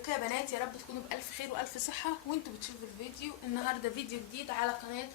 ازيكم يا بنات؟ يا رب تكونوا بألف خير وألف صحة وانتوا بتشوفوا الفيديو. النهاردة فيديو جديد على قناة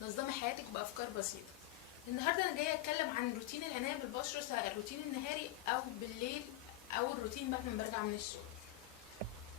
نظمي حياتك بأفكار بسيطة. النهاردة انا جاية اتكلم عن روتين العناية بالبشرة، سواء الروتين النهاري او بالليل او الروتين بعد ما برجع من الشغل.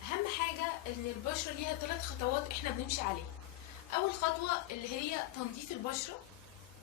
اهم حاجة ان البشرة ليها 3 خطوات احنا بنمشي عليها. اول خطوة اللي هي تنظيف البشرة،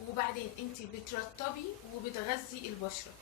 وبعدين انت بترطبي وبتغذي البشرة.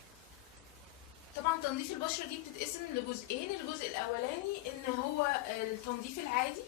طبعا تنظيف البشرة دي بتتقسم لجزئين، الجزء الاولاني ان هو التنظيف العادي،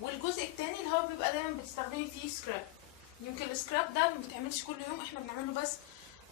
والجزء التاني اللي هو بيبقى دايما بتستخدمي فيه سكراب. يمكن السكراب ده ما بيتعملش كل يوم، احنا بنعمله بس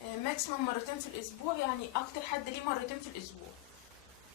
ماكسيموم مرتين في الاسبوع، يعني اكتر حد ليه مرتين في الاسبوع.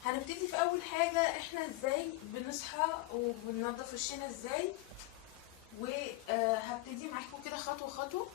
هنبتدي في اول حاجة احنا ازاي بنصحى وبننضف وشنا ازاي، وهبتدي معاكم كده خطوة خطوة.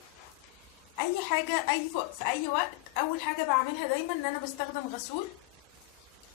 اي حاجة في اي وقت، اول حاجة بعملها دايما ان انا بستخدم غسول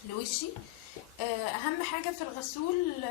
لوشي. اهم حاجة في الغسول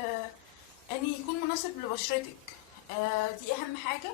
ان يكون مناسب لبشرتك، دي اهم حاجة.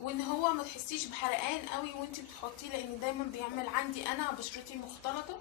وان هو ما تحسيش بحرقان قوي وانت بتحطيه، لان دايما بيعمل عندي انا بشرتي مختلطة،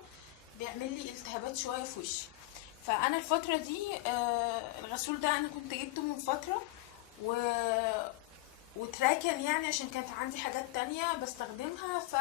بيعمل لي التهابات شوية في وشي. فانا الفترة دي الغسول ده انا كنت جبته من فترة وتراكن، يعني عشان كانت عندي حاجات تانية بستخدمها ف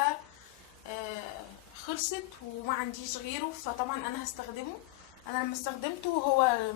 خلصت وما عنديش غيره، فطبعا انا هستخدمه. انا لما استخدمته هو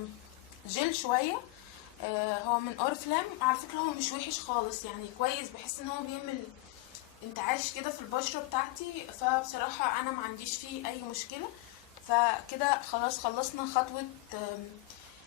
جل شوية، هو من اورفلام. على فكرة هو مش وحش خالص، يعني كويس، بحس ان هو بيعمل انتعاش كده في البشرة بتاعتي، فبصراحة انا ما عنديش فيه اي مشكلة. فكده خلاص خلصنا خطوة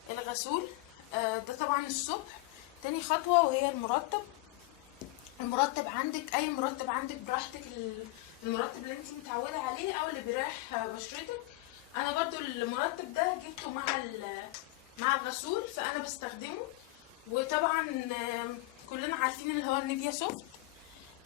الغسول. ده طبعا الصبح. تاني خطوة وهي المرطب. المرطب عندك، اي مرطب عندك براحتك، المرطب اللي انت متعودة عليه او اللي بيريح بشرتك. انا برضو المرطب ده جبته مع الغسول فانا بستخدمه. وطبعا كلنا عارفين اللي هو النيفيا سوفت.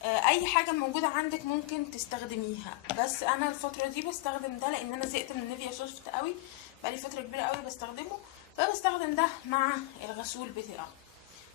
اي حاجة موجودة عندك ممكن تستخدميها، بس انا الفترة دي بستخدم ده لان انا زهقت من النيفيا سوفت قوي، بقالي فترة كبيرة قوي بستخدمه، فبستخدم ده مع الغسول بتاعه.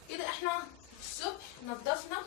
كده احنا الصبح نضفنا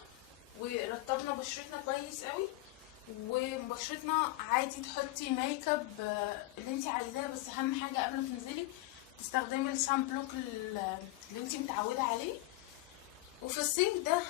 ورطبنا بشرتنا كويس قوي، وبشرتنا عادي تحطي ميك اب اللي انت عايزاه، بس اهم حاجه قبل ما تنزلي تستخدمي السان بلوك اللي انت متعوده عليه. وفي الصيف ده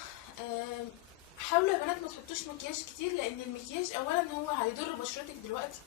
حاولوا يا بنات ما تحطوش مكياج كتير، لان المكياج اولا هو هيضر بشرتك دلوقتي.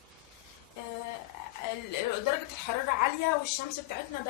درجة الحرارة عالية والشمس بتاعتنا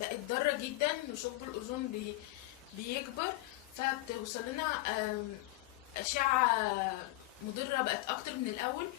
بقت ضارة جدا، وثقب الأوزون بيكبر، فبتوصل لنا أشعة مضرة بقت أكتر من الأول.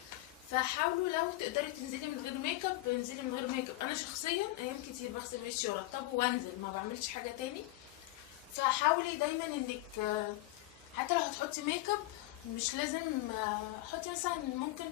فحاولوا لو تقدري تنزلي من غير ميك اب انزلي من غير ميك اب. أنا شخصيا أيام كتير بغسل وشي وأرطبه وأنزل، ما بعملش حاجة تاني. فحاولي دايما إنك حتى لو هتحطي ميك اب مش لازم حطي مثلا ممكن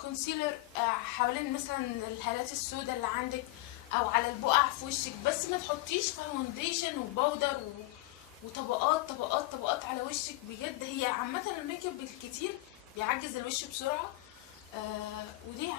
كونسيلر حوالين مثلا الهالات السوداء اللي عندك او على البقع في وشك، بس ما تحطيش فاونديشن وباودر وطبقات طبقات طبقات على وشك. بجد هي عامه الميك اب الكتير بيعجز الوش بسرعه. ودي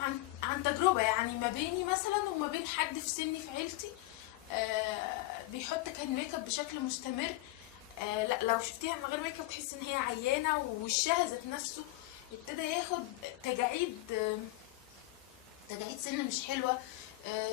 عن تجربه، يعني ما بيني مثلا وما بين حد في سني في عيلتي بيحط كان ميك اب بشكل مستمر. لا لو شفتيها من غير ميك اب تحس ان هي عيانه، ووشها ذات نفسه ابتدى ياخد تجاعيد سن مش حلوه،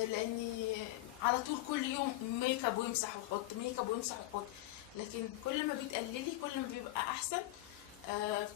لاني على طول كل يوم ميك اب ويمسح ويحط، ميك اب ويمسح ويحط. لكن كل ما بتقللي كل ما بيبقى احسن.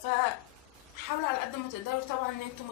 فحاولوا على قد ما تقدروا طبعا ان انتوا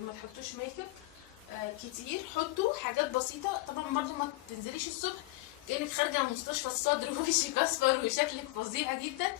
ما تحطوش ميك اب كتير. حطوا حاجات بسيطه. طبعا برضو ما تنزليش الصبح كأنك خارجة من مستشفى الصدر ووشك اصفر وشكلك فظيع جدا.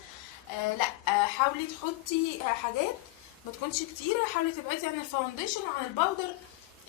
لا حاولي تحطي حاجات ما تكونش كتيرة. حاولي تبعدي عن الفاونديشن وعن الباودر،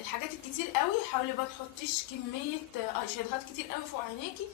الحاجات الكتير قوي. حاولي ما تحطيش كمية اي شادوهات كتير قوي فوق عينيكي.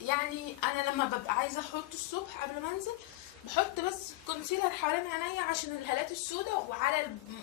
يعني انا لما ببقى عايزة احط الصبح قبل ما انزل بحط بس كونسيلر حوالين عينيا عشان الهالات السوداء،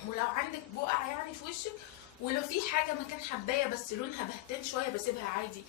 ولو عندك بقع يعني في وشك، ولو في حاجة مكان حباية بس لونها بهتان شوية بسيبها عادي.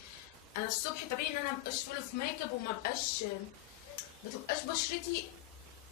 انا الصبح طبيعي ان انا مبقاش فول في ميك اب متبقاش بشرتي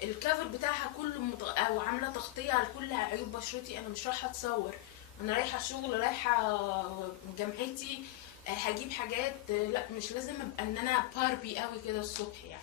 الكفر بتاعها كله او عامله تغطيه على كل عيوب بشرتي. انا مش رايحه اتصور، انا رايحه شغل، رايحه جامعتي، هجيب حاجات. لا مش لازم ابقى ان انا باربي قوي كده الصبح يعني.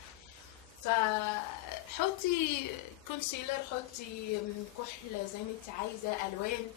فحطي كونسيلر، حطي كحل زي ما انت عايزه، الوان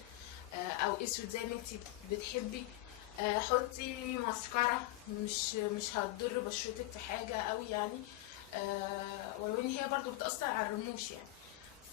او اسود زي ما انت بتحبي. حطي ماسكارا، مش هتضر بشرتك في حاجه قوي يعني. ولو ان هي برضو بتاثر على الرموش يعني.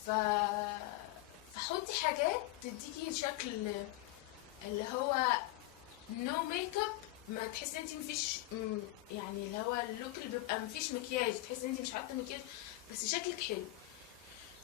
ف فحطي حاجات تديكي شكل اللي هو نو ميك اب، ما تحسي انت مفيش يعني اللي هو اللوك اللي بيبقى مفيش مكياج، تحسي انت مش حاطه مكياج بس شكلك حلو.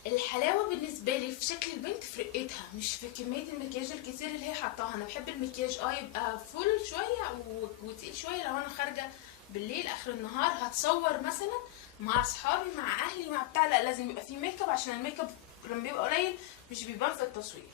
الحلاوه بالنسبه لي في شكل البنت، في رقتها، مش في كميه المكياج الكتير اللي هي حطاها. انا بحب المكياج يبقى فول شويه وتقيل شويه. لو انا خارجه بالليل اخر النهار هتصور مثلا مع اصحابي مع اهلي مع بتاع، لا لازم يبقى فيه ميك اب، عشان الميك اب لما بيبقى قليل مش بيبان في التصوير.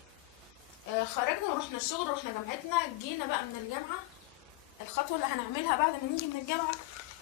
خرجنا ورحنا الشغل، رحنا جامعتنا، جينا بقى من الجامعه، الخطوه اللي هنعملها بعد ما نيجي من الجامعه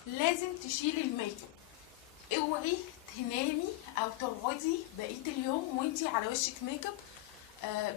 لازم تشيلي الميك اب. اوعي تنامي او تقعدي بقيه اليوم وانتي على وشك ميك اب.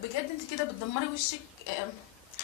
بجد انت كده بتدمري وشك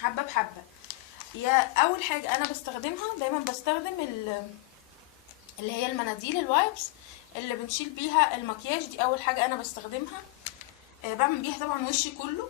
حبه بحبه. يا اول حاجه انا بستخدمها دايما، بستخدم اللي هي المناديل الوايبس اللي بنشيل بيها المكياج. دي اول حاجه انا بستخدمها. بعمل بيها طبعا وشي كله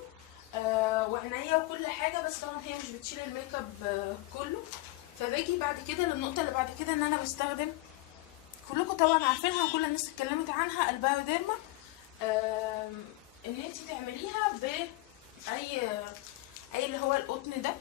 وعينيا وكل حاجه، بس طبعا هي مش بتشيل الميك اب كله. فباجي بعد كده للنقطه اللي بعد كده، ان انا بستخدم، كلكم طبعا عارفينها وكل الناس اتكلمت عنها، البايوديرما. ان انت تعمليها اي اللي هو القطن ده،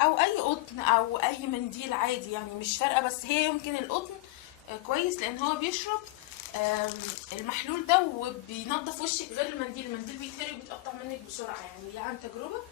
او اي قطن او اي منديل عادي يعني، مش فارقه، بس هي يمكن القطن كويس لان هو بيشرب المحلول ده وبينضف وشك غير المنديل. المنديل بيتهري وبيتقطع منك بسرعه يعني، دي عن تجربه.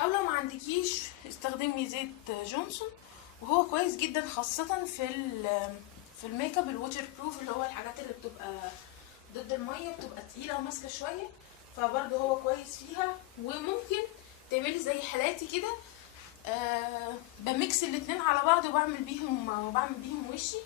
او لو ما عندكيش استخدمي زيت جونسون، وهو كويس جدا خاصه في الميك اب الووتر بروف، اللي هو الحاجات اللي بتبقى ضد الميه، بتبقى تقيله وماسكه شويه، فبرضه هو كويس فيها. وممكن تعملي زي حالاتي كده، بميكس الاتنين على بعض وبعمل بيهم وشي.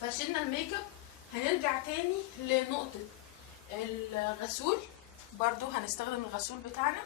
فشلنا الميك اب، هنرجع تاني لنقطة الغسول. برضو هنستخدم الغسول بتاعنا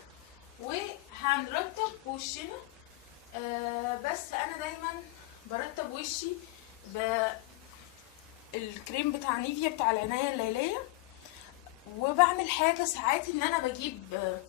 وهنرطب وشنا. بس انا دايما برطب وشي بالكريم بتاع نيفيا بتاع العناية الليلية. وبعمل حاجة ساعات ان انا بجيب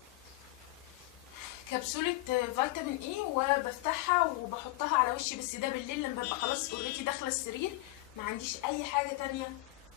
كبسولة فيتامين اي وبفتحها وبحطها على وشي، بس ده بالليل لما ببقى خلاص اوريدي داخله السرير، ما عنديش اي حاجه تانية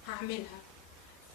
هعملها،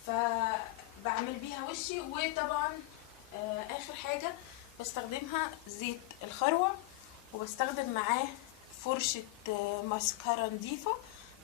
فبعمل بيها وشي. وطبعا اخر حاجه بستخدمها زيت الخروع، وبستخدم معاه فرشه ماسكارا نضيفه،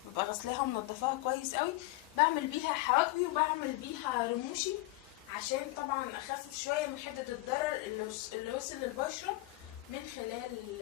ببقى غسلاها ومنضفاها كويس قوي. بعمل بيها حواجبي وبعمل بيها رموشي، عشان طبعا اخفف شويه من حده الضرر اللي وصل للبشره من خلال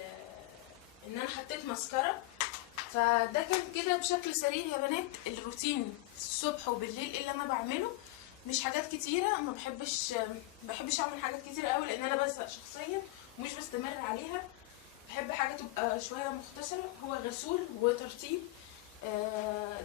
ان انا حطيت ماسكارا. فده كان كده بشكل سريع يا بنات الروتين الصبح وبالليل اللي انا بعمله. مش حاجات كتيره، ما بحبش اعمل حاجات كتيره قوي لان انا بزهق شخصيا ومش بستمر عليها. بحب حاجه تبقى شويه مختصره، هو غسول وترطيب،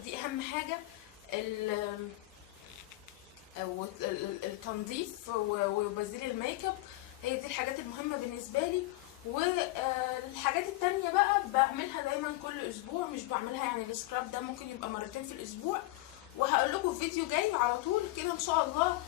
دي اهم حاجه. التنظيف وبديل الميك اب، هي دي الحاجات المهمه بالنسبه لي. والحاجات التانية بقى بعملها دايما كل اسبوع، مش بعملها يعني السكراب ده ممكن يبقى مرتين في الاسبوع. وهقول لكم في فيديو جاي على طول كده ان شاء الله،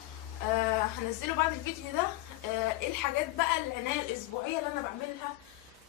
هنزله بعد الفيديو ده، ايه الحاجات بقى العنايه الاسبوعيه اللي انا بعملها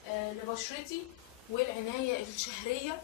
لبشرتي والعنايه الشهريه.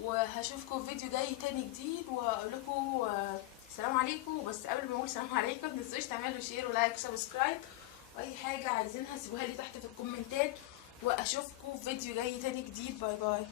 وهشوفكم في فيديو جاي تاني جديد، واقول لكم السلام عليكم. بس قبل ما اقول السلام عليكم متنسوش تعملوا شير ولايك وسبسكرايب، واي حاجه عايزينها سيبوها لي تحت في الكومنتات. واشوفكم في فيديو جاي تاني جديد. باي باي.